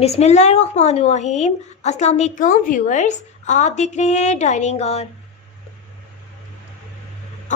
बिस्मिल्लाहिर्रहमानिर्रहीम। अस्सलाम वालेकुम व्यूअर्स, आप देख रहे हैं डाइनिंग आवर।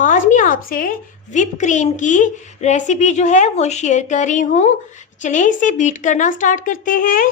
आज मैं आपसे विप क्रीम की रेसिपी जो है वो शेयर कर रही हूँ। चलें इसे बीट करना स्टार्ट करते हैं।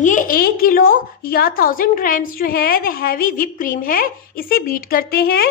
ये 1 किलो या 1000 ग्राम्स जो है वह हैवी विप क्रीम है। इसे बीट करते हैं।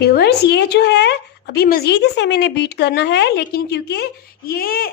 व्यूअर्स, ये जो है अभी मज़ीद इसे मैंने बीट करना है, लेकिन क्योंकि ये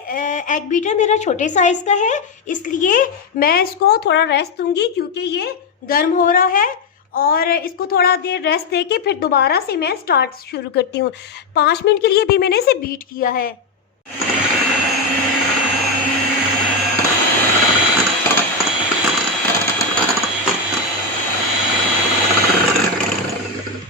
एग बीटर मेरा छोटे साइज़ का है इसलिए मैं इसको थोड़ा रेस्ट दूंगी, क्योंकि ये गर्म हो रहा है और इसको थोड़ा देर रेस्ट दे के फिर दोबारा से मैं स्टार्ट शुरू करती हूँ। 5 मिनट के लिए भी मैंने इसे बीट किया है।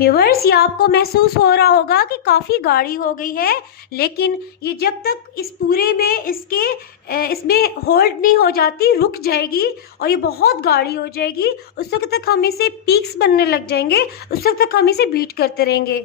व्यूअर्स, ये आपको महसूस हो रहा होगा कि काफ़ी गाढ़ी हो गई है, लेकिन ये जब तक इस पूरे में इसमें होल्ड नहीं हो जाती रुक जाएगी और ये बहुत गाढ़ी हो जाएगी। उस वक्त तक हम इसे पीक्स बनने लग जाएंगे, उस वक्त तक हम इसे बीट करते रहेंगे।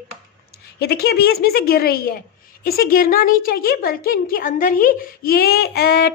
ये देखिए अभी इसमें से गिर रही है। इसे गिरना नहीं चाहिए, बल्कि इनके अंदर ही ये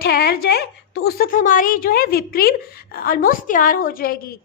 ठहर जाए तो उस वक्त हमारी जो है विप क्रीम ऑलमोस्ट तैयार हो जाएगी।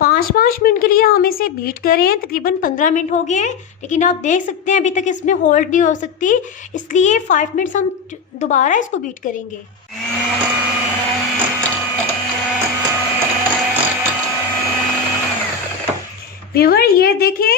5-5 मिनट के लिए हम इसे बीट करें। तकरीबन 15 मिनट हो गए हैं, लेकिन आप देख सकते हैं अभी तक इसमें होल्ड नहीं हो सकती, इसलिए 5 मिनट्स हम दोबारा इसको बीट करेंगे। व्यूअर, ये देखें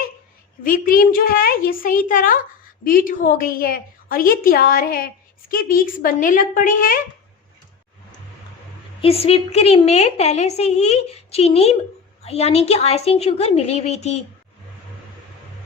विप क्रीम जो है ये सही तरह बीट हो गई है और ये तैयार है। इसके पीक्स बनने लग पड़े हैं। इस विप क्रीम में पहले से ही चीनी यानी कि आइसिंग शुगर मिली हुई थी।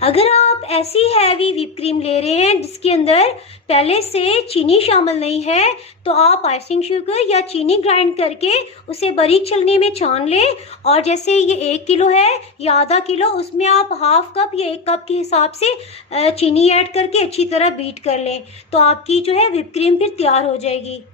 अगर आप ऐसी हैवी विप क्रीम ले रहे हैं जिसके अंदर पहले से चीनी शामिल नहीं है, तो आप आइसिंग शुगर या चीनी ग्राइंड करके उसे बारीक छलनी में छान लें। और जैसे ये 1 किलो है या आधा किलो, उसमें आप हाफ कप या 1 कप के हिसाब से चीनी ऐड करके अच्छी तरह बीट कर लें, तो आपकी जो है विप क्रीम फिर तैयार हो जाएगी।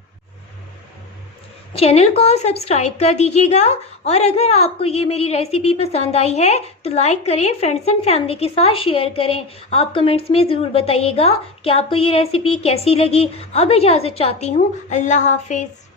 चैनल को सब्सक्राइब कर दीजिएगा और अगर आपको ये मेरी रेसिपी पसंद आई है तो लाइक करें, फ्रेंड्स एंड फैमिली के साथ शेयर करें। आप कमेंट्स में ज़रूर बताइएगा कि आपको ये रेसिपी कैसी लगी। अब इजाज़त चाहती हूँ। अल्लाह हाफिज़।